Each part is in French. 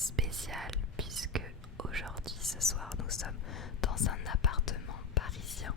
spécial puisque aujourd'hui, ce soir, nous sommes dans un appartement parisien.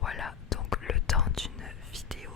Voilà, donc le temps d'une vidéo,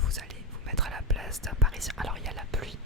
vous allez vous mettre à la place d'un Parisien. Alors il y a la pluie,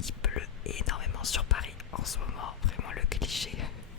il pleut énormément sur Paris en ce moment, vraiment le cliché.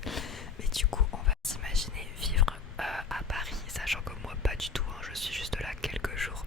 Mais du coup, on va s'imaginer vivre à Paris, sachant que moi pas du tout, hein, je suis juste là quelques jours.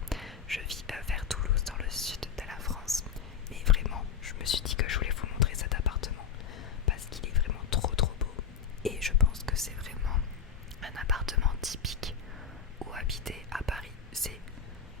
Je vis vers Toulouse, dans le sud de la France. Mais vraiment, je me suis dit que je voulais vous montrer cet appartement parce qu'il est vraiment trop beau. Et je pense que c'est vraiment un appartement typique où habiter à Paris. C'est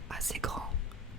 assez grand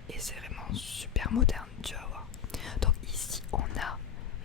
et c'est vraiment super moderne, tu vas voir. Donc ici, on a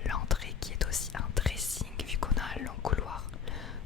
l'entrée qui est aussi un dressing vu qu'on a un long couloir.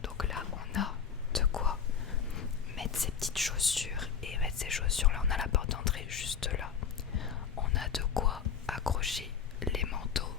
Donc là, on a de quoi mettre ses petites chaussures et mettre ses chaussures. Là, on a la porte d'entrée juste là. On a de quoi accrocher les manteaux.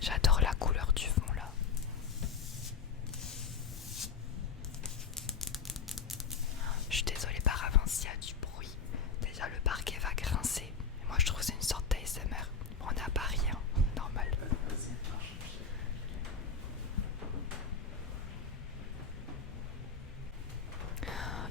J'adore la couleur du fond là. Je suis désolée par avance s'il y a du bruit. Déjà le parquet va grincer. Et moi je trouve que c'est une sorte d'ASMR. On est à Paris, hein, normal.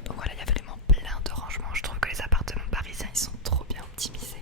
Donc voilà, il y a vraiment plein de rangements. Je trouve que les appartements parisiens ils sont trop bien optimisés.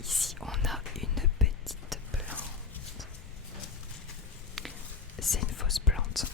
Ici on a une petite plante. C'est une fausse plante.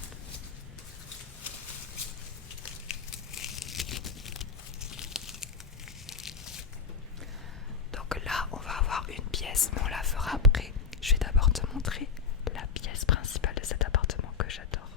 Donc là on va avoir une pièce, mais on la fera après. Je vais d'abord te montrer la pièce principale de cet appartement que j'adore.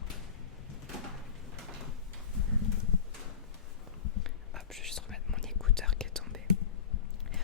Hop, je vais juste remettre mon écouteur qui est tombé.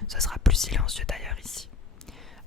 Ce sera plus silencieux d'ailleurs ici.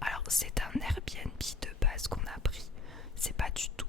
Alors c'est un Airbnb de base qu'on a pris. C'est pas du tout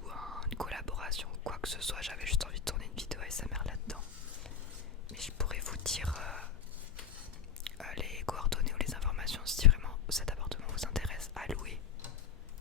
une collaboration ou quoi que ce soit. J'avais juste envie de tourner une vidéo ASMR là-dedans. Mais je pourrais vous dire les coordonnées ou les informations si vraiment cet appartement vous intéresse à louer.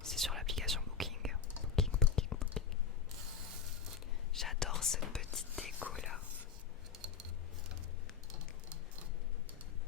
C'est sur l'application Booking. Booking. J'adore cette petite déco là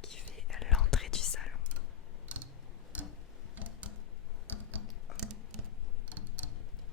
qui fait l'entrée du salon.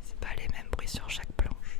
C'est pas les mêmes bruits sur chaque planche.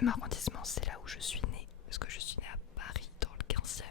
15e arrondissement, c'est là où je suis née. Parce que je suis née à Paris dans le 15e.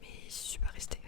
Mais j'y suis pas restée.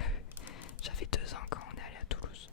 J'avais 2 ans quand on est allé à Toulouse.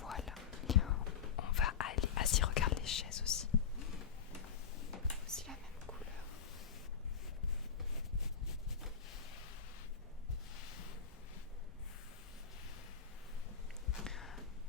Voilà. On va aller... Ah si, regarde les chaises aussi. Aussi la même couleur.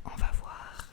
On va voir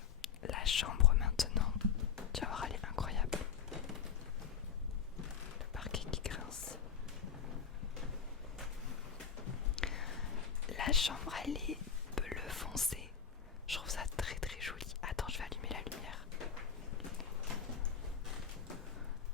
la chambre maintenant. Tu vas voir, elle est incroyable. Le parquet qui grince. La chambre, elle est bleu foncé. Je trouve ça très très joli. Attends, je vais allumer la lumière.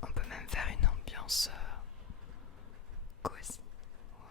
On peut même faire une ambiance cosy.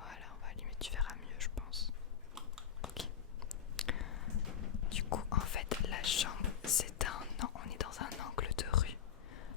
Voilà, on va allumer, tu verras mieux, je pense. Ok. Du coup, en fait, la chambre, c'est un... Non, on est dans un angle de rue.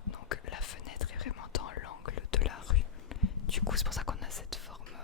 Donc la fenêtre est vraiment dans l'angle de la rue. Du coup, c'est pour ça qu'on a cette forme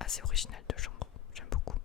assez originale de chambre. J'aime beaucoup.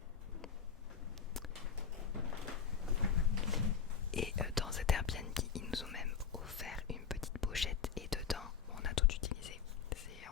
Et dans cet Airbnb, ils nous ont même offert une petite pochette et dedans, on a tout utilisé.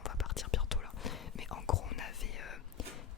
On va partir bientôt là. Mais en gros, on avait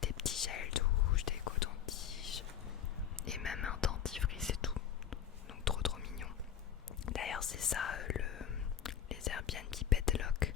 des petits gels douche, des cotons-tiges et même un dentifrice et tout. Donc trop trop mignon. D'ailleurs, c'est ça les Airbnb Bedlock.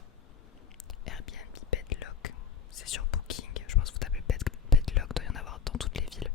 Airbnb Bedlock. C'est sur Booking. Je pense que vous tapez Bedlock, doit y en avoir dans toutes les villes.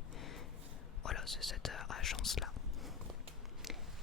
Voilà, c'est cette agence là.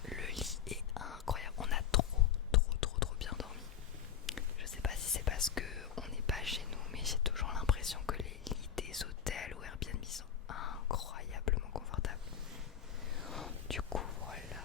Le lit est incroyable, on a trop bien dormi. Je sais pas si c'est parce que on n'est pas chez nous, mais j'ai toujours l'impression que les lits des hôtels ou Airbnb sont incroyablement confortables. Du coup voilà.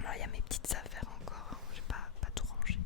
Alors il y a mes petites affaires encore, hein. J'ai pas tout rangé.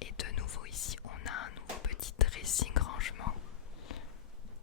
Et de nouveau ici on a un nouveau petit dressing rangement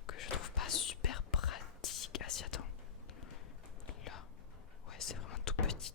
que je trouve pas super pratique. Ah si, attends. Là. Ouais, c'est vraiment tout petit.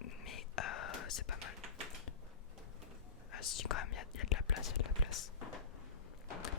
Mais c'est pas mal. Ah si, quand même, il y a de la place,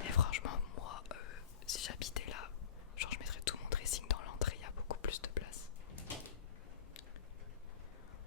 Et franchement, moi, si j'habitais là, genre je mettrais tout mon dressing dans l'entrée, il y a beaucoup plus de place.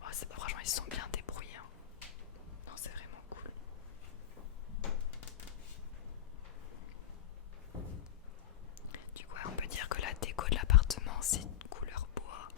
Ouais, franchement, ils se sont bien débrouillés. Hein. Non, c'est vraiment cool. Du coup, on peut dire que la déco de l'appartement, c'est une couleur bois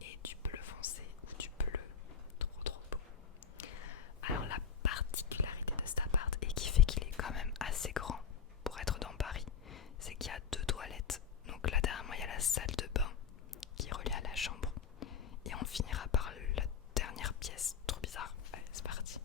et du bleu foncé ou du bleu. Trop beau. Alors la particularité de cet appart et qui fait qu'il est quand même assez grand pour être dans Paris, c'est qu'il y a 2 toilettes. Donc là derrière moi il y a la salle de bain qui est reliée à la chambre. Et on finira par la dernière pièce. Trop bizarre. Allez, c'est parti.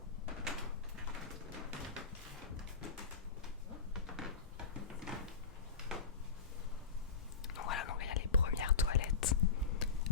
Donc voilà, donc il y a les premières toilettes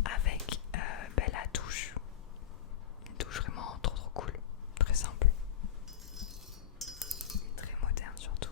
avec la douche. Une douche vraiment trop cool. Très simple. Très moderne surtout.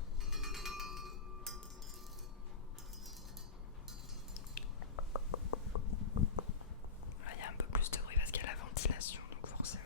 Là il y a un peu plus de bruit parce qu'il y a la ventilation, donc forcément.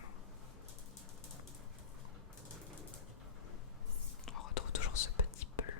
On retrouve toujours ce petit bleu.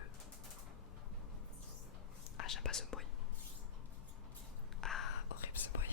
Ah, j'aime pas ce bruit. Ah, horrible ce bruit.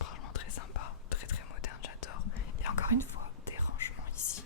Franchement très sympa, très moderne, j'adore. Et encore une fois, des rangements ici.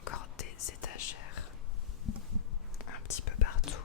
Encore des étagères. Un petit peu partout.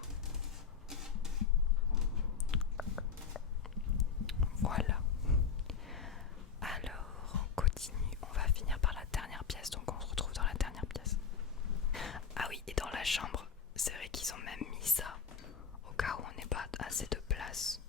Voilà. Alors, on continue. On va finir par la dernière pièce, donc on se retrouve dans la dernière pièce. Ah oui, et dans la chambre, c'est vrai qu'ils ont même mis ça au cas où on n'est pas assez de place.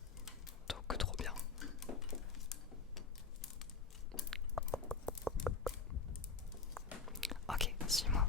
Donc trop bien. Ok, suis-moi.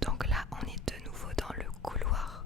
Donc là, on est de nouveau dans le couloir.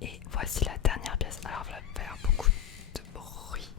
Et voici la dernière pièce. Alors, il va faire beaucoup de bruit.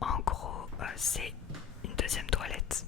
En gros, c'est une deuxième toilette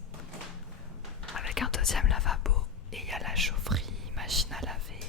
avec un deuxième lavabo. Et il y a la chaufferie, machine à laver.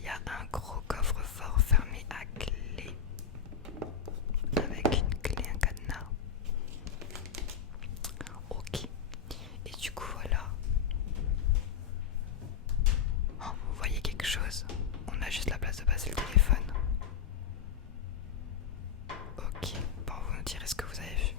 Il y a un gros coffre-fort fermé à clé. Avec une clé, un cadenas. Ok. Et du coup, voilà. Oh, vous voyez quelque chose? On a juste la place de passer le téléphone. Ok. Bon, vous nous direz ce que vous avez vu.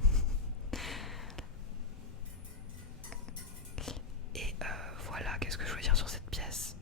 Et voilà, qu'est-ce que je voulais dire sur cette pièce?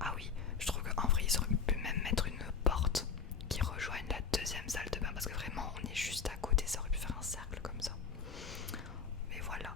Ah oui, je trouve qu'en vrai, ils auraient pu même mettre une porte qui rejoigne la deuxième salle de bain parce que vraiment, on est juste à côté, ça aurait pu faire un cercle comme ça. Mais voilà.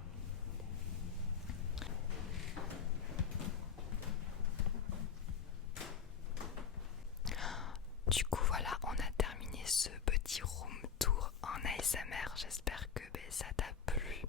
Du coup, voilà, on a terminé ce petit room tour en ASMR. J'espère que ça t'a plu.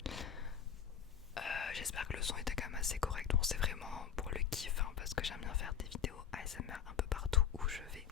J'espère que le son était quand même assez correct. Bon, c'est vraiment pour le kiff hein, parce que j'aime bien faire des vidéos ASMR un peu partout où je vais.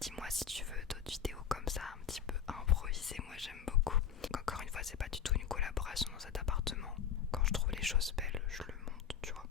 Dis-moi si tu veux d'autres vidéos comme ça, un petit peu improvisées. Moi, j'aime beaucoup. Encore une fois, c'est pas du tout une collaboration dans cet appartement. Quand je trouve les choses belles, je le monte, tu vois.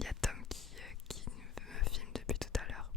Y a Tom qui me filme depuis tout à l'heure.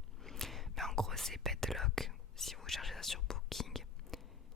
Mais en gros, c'est Bedlock si vous cherchez ça sur Booking.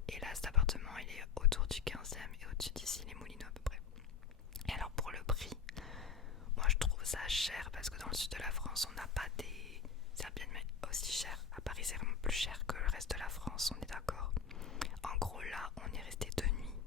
Et là, cet appartement, il est autour du 15e et au-dessus d'ici, les Moulineaux à peu près. Et alors, pour le prix, moi je trouve ça cher parce que dans le sud de la France, on n'a pas des Airbnb aussi cher. À Paris, c'est vraiment plus cher que le reste de la France, on est d'accord. En gros, là, on est resté 2 nuits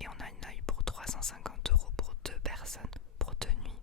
et on a une œil pour 350 € pour 2 personnes pour 2 nuits.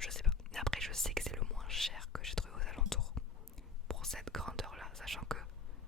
Je sais pas. Mais après, je sais que c'est le moins cher que j'ai trouvé aux alentours pour cette grandeur-là, sachant que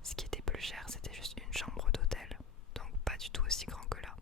ce qui était plus cher, c'était juste une chambre d'hôtel, donc pas du tout aussi grand que là.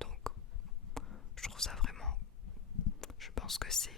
Donc, je trouve ça vraiment. Je pense que c'est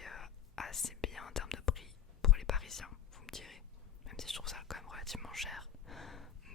assez bien en termes de prix pour les Parisiens, vous me direz. Même si je trouve ça quand même relativement cher.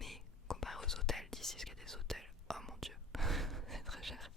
Mais comparé aux hôtels d'ici, parce qu'il y a des hôtels, oh mon dieu, c'est très cher.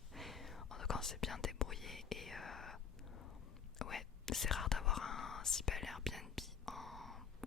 En tout cas, on s'est bien débrouillé et ouais, c'est rare d'avoir un si bel Airbnb.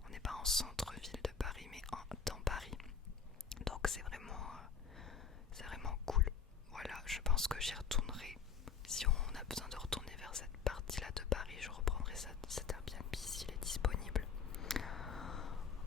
On n'est pas en centre-ville de Paris, mais dans Paris. Donc c'est vraiment cool. Voilà, je pense que j'y retournerai. Si on a besoin de retourner vers cette partie-là de Paris, je reprendrai cet Airbnb s'il est disponible.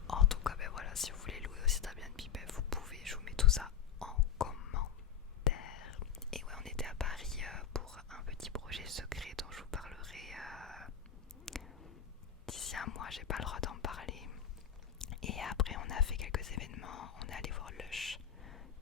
En tout cas, ben voilà, si vous voulez louer aussi cet Airbnb, ben vous pouvez, je vous mets tout ça en commentaire. Et ouais, on était à Paris pour un petit projet secret dont je vous parlerai d'ici un mois, j'ai pas le droit d'en parler. Et après, on a fait quelques événements, on est allé voir Lush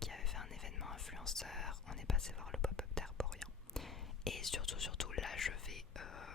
qui avait fait un événement influenceur, on est passé voir le pop-up d'Arborien. Et surtout, là je vais,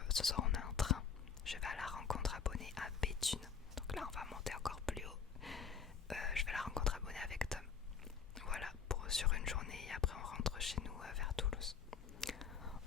ce soir on a un train, je vais à la rencontre abonnée à Béthune. Donc là on va monter encore plus haut. Je vais à la rencontre abonnée avec Tom. Voilà, sur une journée et après on rentre chez nous vers Toulouse.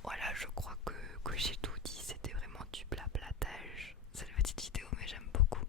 Voilà, je crois que j'ai tout dit, c'était vraiment du blablatage. C'est une petite vidéo mais j'aime beaucoup.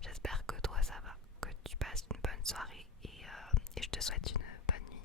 J'espère que toi ça va, que tu passes une bonne soirée et je te souhaite une bonne nuit.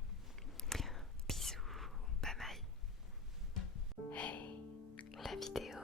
Bisous, bye bye. Hey, la vidéo